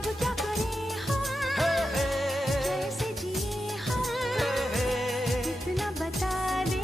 अब क्या करें हम, कैसे जिए हम, कितना बता दे।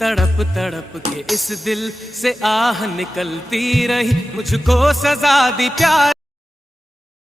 तड़प तड़प के इस दिल से आह निकलती रही, मुझको सजा दी प्यार।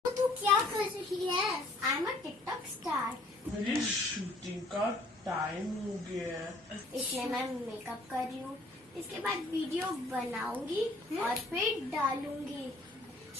तू क्या कर रही है? I am a TikTok star. मेरी शूटिंग का टाइम हो गया है, इसलिए मैं मेकअप कर रही हूँ। इसके बाद वीडियो बनाऊंगी और फिर डालूंगी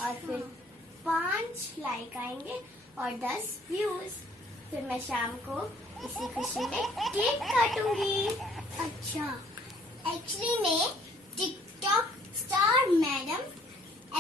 और फिर 5 लाइक आएंगे और 10 व्यूज। फिर मैं शाम को इसी खुशी में केक काटूंगी। अच्छा, एक्चुअली में टिकटॉक स्टार मैडम,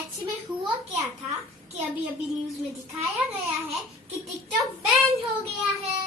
एक्चुअली में हुआ क्या था कि अभी अभी न्यूज में दिखाया गया है कि टिकटॉक बैन हो गया है।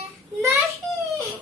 नहीं,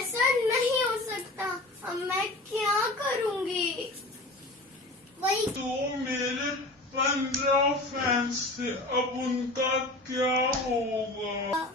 ऐसा नहीं हो सकता। अब मैं क्या करूंगी? वही तो मेरे 15 फैंस थे, अब उनका क्या होगा?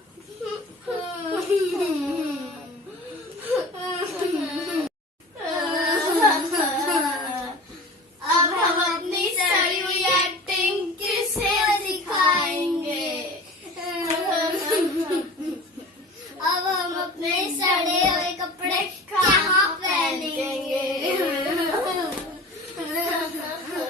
अब हम अपनी सड़ी हुई एक्टिंग किसे दिखाएंगे? अब हम अपने सड़े हुए कपड़े कहाँ पहनेंगे?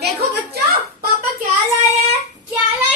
देखो बच्चों, पापा क्या लाए हैं? क्या लाए?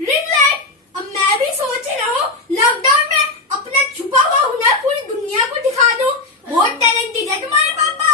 Ring light. अब मैं भी सोच रहा हूँ लॉकडाउन में अपना छुपा हुआ हुनर पूरी दुनिया को दिखा दूँ। बहुत टैलेंटेड है तुम्हारे पापा।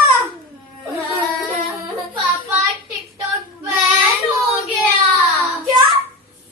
पापा, टिकटॉक बैन हो गया। क्या?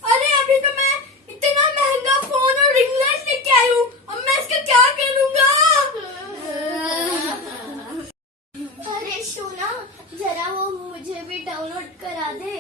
अरे अभी तो मैं इतना महंगा फोन और रिंग लाइट लेके आई हूँ। अब मैं इसका क्या करूँगा? अरे सोना, जरा वो मुझे भी डाउनलोड करा दे।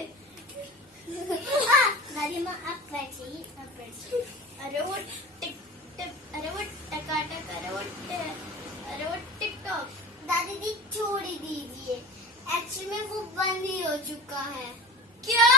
दादी माँ, आप बैठिए, आप बैठिए। अरे वो टिक टिक, अरे वो टकाटक, अरे वो टिकटॉक। दादी दी छोड़ ही दीजिए, एक्चुअली में वो बंद ही हो चुका है। क्या?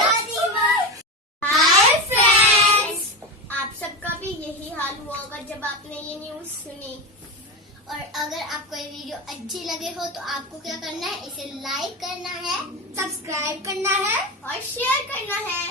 दादी माँ। हाय फ्रेंड्स, आप सबका भी यही हाल हुआ होगा जब आपने ये न्यूज सुनी। और अगर आपको ये वीडियो अच्छी लगे हो तो आपको क्या करना है? इसे लाइक करना है, सब्सक्राइब करना है और शेयर करना है।